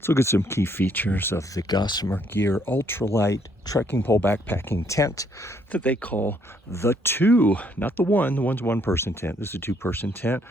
Let's look at some key features of the Gossamer Gear ultralight trekking pole backpacking tent that they call The Two. Not the one, the one's one person tent. This is a two-person tent.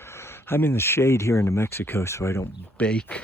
I'm in the shade here in New Mexico so I don't bake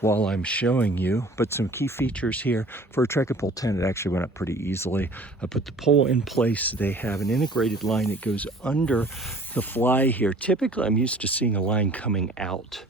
while I'm showing you, but some key features here. For a trekking pole tent, it actually went up pretty easily. I put the pole in place. They have an integrated line that goes under the fly here. Typically, I'm used to seeing a line coming out,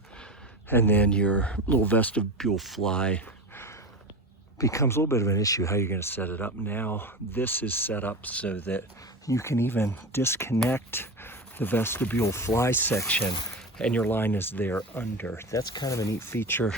and then your little vestibule fly becomes a little bit of an issue how you're going to set it up. Now this is set up so that you can even disconnect the vestibule fly section and your line is there under. That's kind of a neat feature.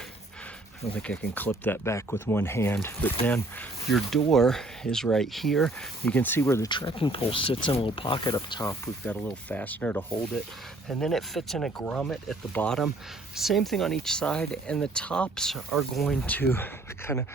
I don't think I can clip that back with one hand, but then your door is right here. You can see where the trekking pole sits in a little pocket up top. We've got a little fastener to hold it, and then it fits in a grommet at the bottom. Same thing on each side, and the tops are going to kind of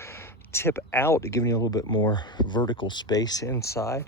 tip out, giving you a little bit more vertical space inside.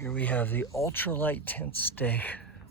Here we have the ultralight tent stay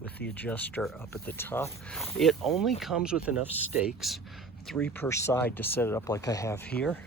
with the adjuster up at the top. It only comes with enough stakes, 3 per side, to set it up like I have here.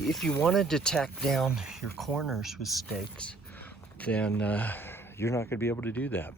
If you wanted to tack down your corners with stakes, then you're not going to be able to do that.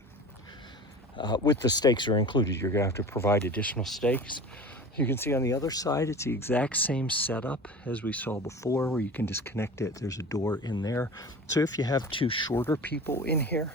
With the stakes are included, you're going to have to provide additional stakes. You can see on the other side, it's the exact same setup as we saw before, where you can disconnect it. There's a door in there. So if you have 2 shorter people in here,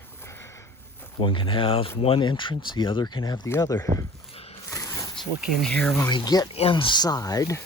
one can have one entrance, the other can have the other. Let's look in here. When we get inside,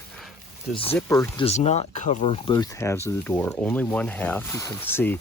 the zipper does not cover both halves of the door, only one half. You can see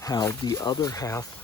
how the other half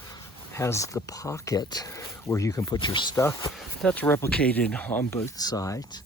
has the pocket where you can put your stuff. That's replicated on both sides.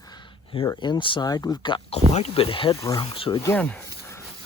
Here inside, we've got quite a bit of headroom. So again,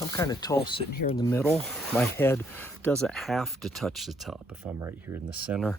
I'm kind of tall sitting here in the middle. My head doesn't have to touch the top if I'm right here in the center,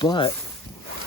but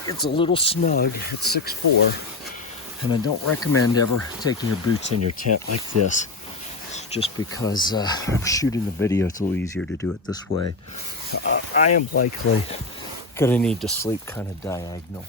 it's a little snug at 6'4", and I don't recommend ever taking your boots in your tent like this, just because I'm shooting the video. It's a little easier to do it this way. I am likely gonna need to sleep kind of diagonal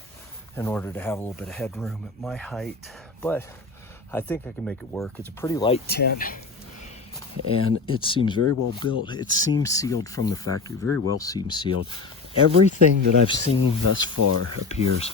in order to have a little bit of headroom at my height, but I think I can make it work. It's a pretty light tent, and it seems very well built. It's seam sealed from the factory, very well seam sealed. Everything that I've seen thus far appears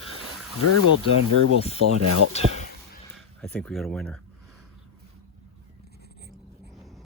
very well done, very well thought out. I think we got a winner.